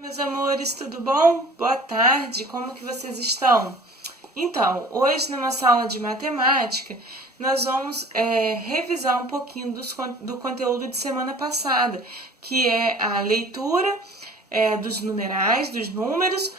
Meus amores, tudo bom? Boa tarde, como que vocês estão? Então, hoje na nossa aula de matemática, nós vamos revisar um pouquinho do conteúdo de semana passada, que é a leitura dos numerais, dos números,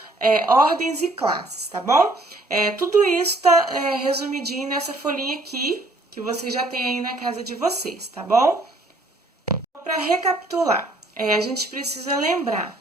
ordens e classes, tá bom? Tudo isso está resumidinho nessa folhinha aqui, que vocês já têm aí na casa de vocês, tá bom? Para recapitular, a gente precisa lembrar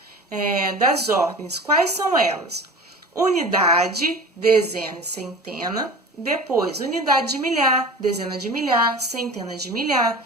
das ordens. Quais são elas? Unidade, dezena e centena. Depois, unidade de milhar, dezena de milhar, centena de milhar.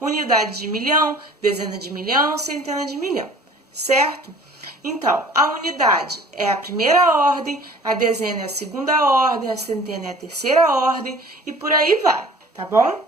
Unidade de milhão, dezena de milhão, centena de milhão. Certo? Então, a unidade é a primeira ordem, a dezena é a segunda ordem, a centena é a terceira ordem e por aí vai, tá bom?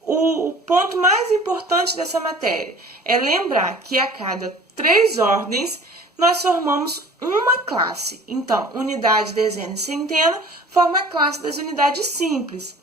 O ponto mais importante dessa matéria é lembrar que a cada 3 ordens nós formamos uma classe. Então, unidade, dezena e centena forma a classe das unidades simples.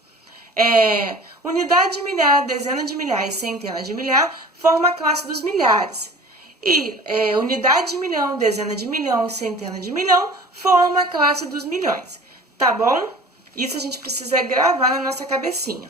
Unidade de milhar, dezena de milhar e centena de milhar forma a classe dos milhares. E unidade de milhão, dezena de milhão e centena de milhão forma a classe dos milhões. Tá bom? Isso a gente precisa gravar na nossa cabecinha.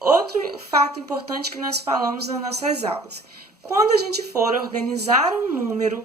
Outro fato importante que nós falamos nas nossas aulas. Quando a gente for organizar um número,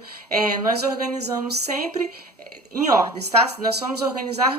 nós organizamos sempre em ordens, tá? Nós vamos organizar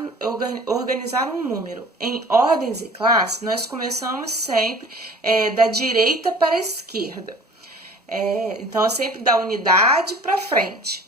um número em ordens e classes, nós começamos sempre da direita para a esquerda. Então, sempre da unidade para frente.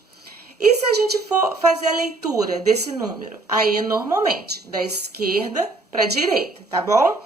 E se a gente for fazer a leitura desse número? Aí, normalmente, da esquerda para a direita, tá bom?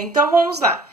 Então, vamos lá.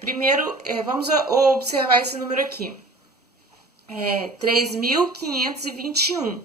Primeiro, vamos observar esse número aqui. 3.521.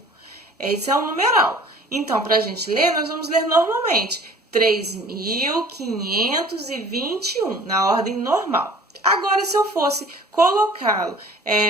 Esse é um numeral. Então, para a gente ler, nós vamos ler normalmente. 3.521, na ordem normal. Agora, se eu fosse colocá-lo,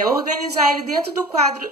organizar ele dentro do quadro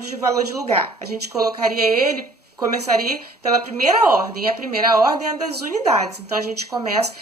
de valor de lugar, a gente colocaria ele, começaria pela primeira ordem. E a primeira ordem é a das unidades. Então, a gente começa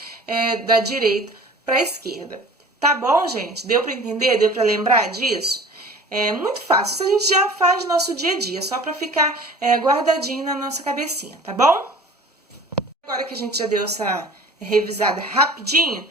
da direita para a esquerda. Tá bom, gente? Deu para entender? Deu para lembrar disso? É muito fácil. Isso a gente já faz no nosso dia a dia, só para ficar guardadinho na nossa cabecinha, tá bom? Agora que a gente já deu essa revisada rapidinho,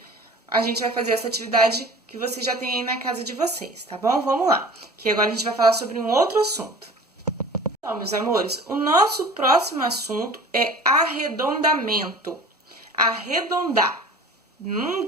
a gente vai fazer essa atividade que vocês já têm aí na casa de vocês, tá bom? Vamos lá, que agora a gente vai falar sobre um outro assunto. Então, meus amores, o nosso próximo assunto é arredondamento. Arredondar.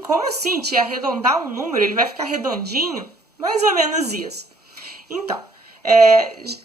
Como assim, tia? Arredondar um número, ele vai ficar redondinho? Mais ou menos isso. Então,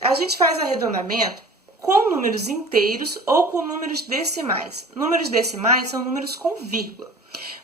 a gente faz arredondamento com números inteiros ou com números decimais. Números decimais são números com vírgula.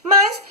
Mas,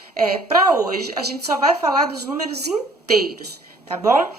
para hoje, a gente só vai falar dos números inteiros, tá bom?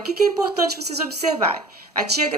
O que é importante vocês observarem? A tia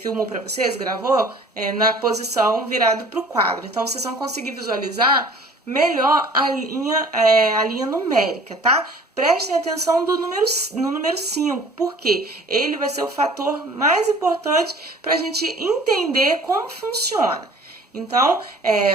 filmou para vocês, gravou na posição virado para o quadro. Então, vocês vão conseguir visualizar melhor a linha numérica, tá? Prestem atenção no número 5, porque ele vai ser o fator mais importante para a gente entender como funciona. Então,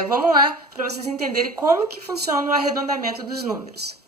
vamos lá para vocês entenderem como que funciona o arredondamento dos números.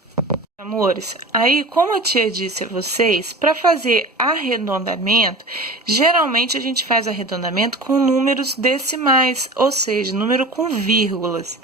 Amores, aí como a tia disse a vocês, para fazer arredondamento, geralmente a gente faz arredondamento com números decimais, ou seja, número com vírgulas.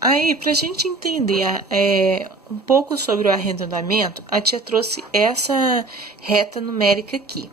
Aí, para a gente entender um pouco sobre o arredondamento, a tia trouxe essa reta numérica aqui.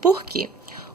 Por quê?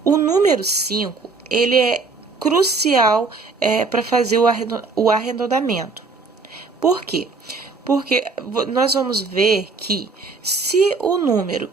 O número 5, ele é crucial para fazer o arredondamento. Por quê? Porque nós vamos ver que se o número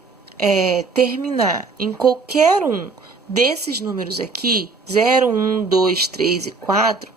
terminar em qualquer um desses números aqui, 0, 1, 2, 3 e 4,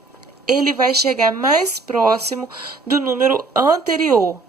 ele vai chegar mais próximo do número anterior.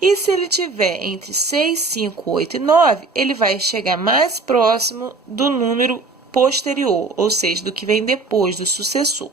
E se ele tiver entre 6, 5, 8 e 9, ele vai chegar mais próximo do número posterior, ou seja, do que vem depois, do sucessor.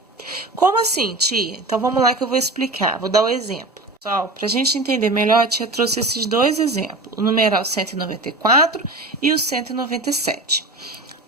Como assim, tia? Então, vamos lá que eu vou explicar, vou dar o exemplo. Pessoal, para a gente entender melhor, a tia trouxe esses dois exemplos, o numeral 194 e o 197.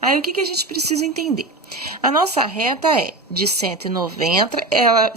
Aí, o que a gente precisa entender? A nossa reta é de 190, ela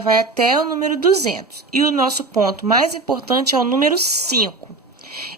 vai até o número 200. E o nosso ponto mais importante é o número 5.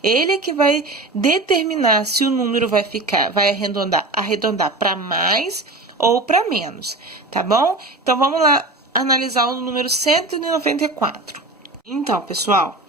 Ele é que vai determinar se o número vai arredondar para mais ou para menos, tá bom? Então, vamos lá analisar o número 194. Então, pessoal,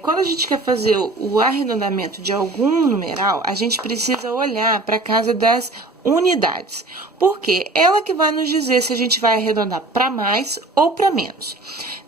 quando a gente quer fazer o arredondamento de algum numeral, a gente precisa olhar para a casa das unidades, porque ela que vai nos dizer se a gente vai arredondar para mais ou para menos.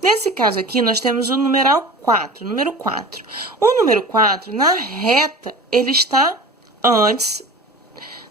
Nesse caso aqui, nós temos o numeral 4, número 4. O número 4, na reta, ele está antes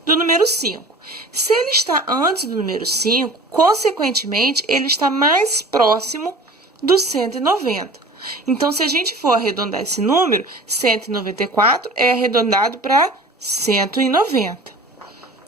do número 5. Se ele está antes do número 5, consequentemente, ele está mais próximo do 190. Então, se a gente for arredondar esse número, 194 é arredondado para 190.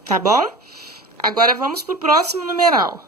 Tá bom? Agora, vamos para o próximo numeral.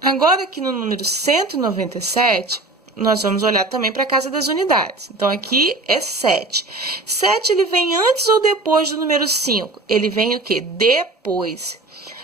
Agora, aqui no número 197, nós vamos olhar também para a casa das unidades. Então, aqui é 7. 7, ele vem antes ou depois do número 5? Ele vem o quê? Depois.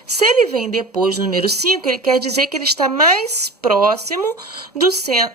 Se ele vem depois do número 5, ele quer dizer que ele está mais próximo do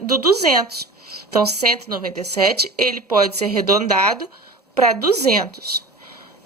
200. Então, 197, ele pode ser arredondado para 200.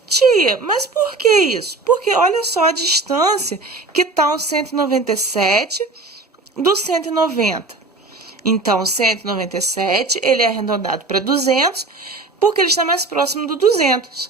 Tia, mas por que isso? Porque olha só a distância que está o 197 do 190. Então, o 197, ele é arredondado para 200, porque ele está mais próximo do 200.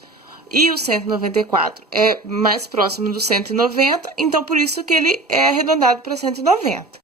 E o 194 é mais próximo do 190, então por isso que ele é arredondado para 190.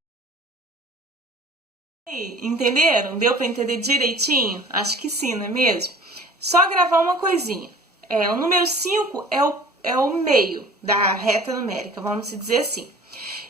E aí, entenderam? Deu para entender direitinho? Acho que sim, não é mesmo? Só gravar uma coisinha. O número 5 é o meio da reta numérica, vamos dizer assim.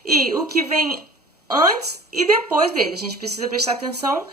E o que vem antes e depois dele, a gente precisa prestar atenção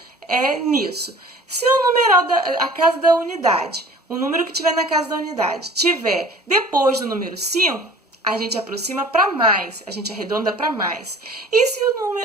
nisso. Se o numeral a casa da unidade, o número que tiver na casa da unidade, tiver depois do número 5, a gente aproxima para mais, a gente arredonda para mais. E se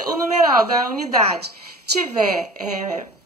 o numeral da unidade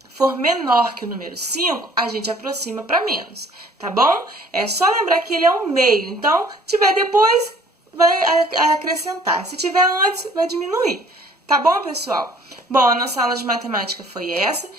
for menor que o número 5, a gente aproxima para menos, tá bom? É só lembrar que ele é um meio, então, tiver depois, vai acrescentar. Se tiver antes, vai diminuir. Tá bom, pessoal? Bom, a nossa aula de matemática foi essa.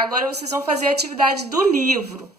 Agora vocês vão fazer a atividade do livro.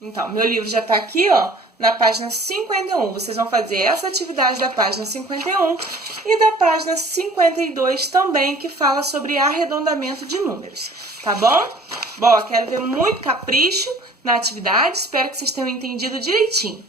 Então, meu livro já tá aqui, ó, na página 51. Vocês vão fazer essa atividade da página 51 e da página 52 também, que fala sobre arredondamento de números, tá bom? Bom, eu quero ver muito capricho na atividade. Espero que vocês tenham entendido direitinho.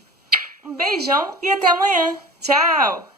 Um beijão e até amanhã. Tchau!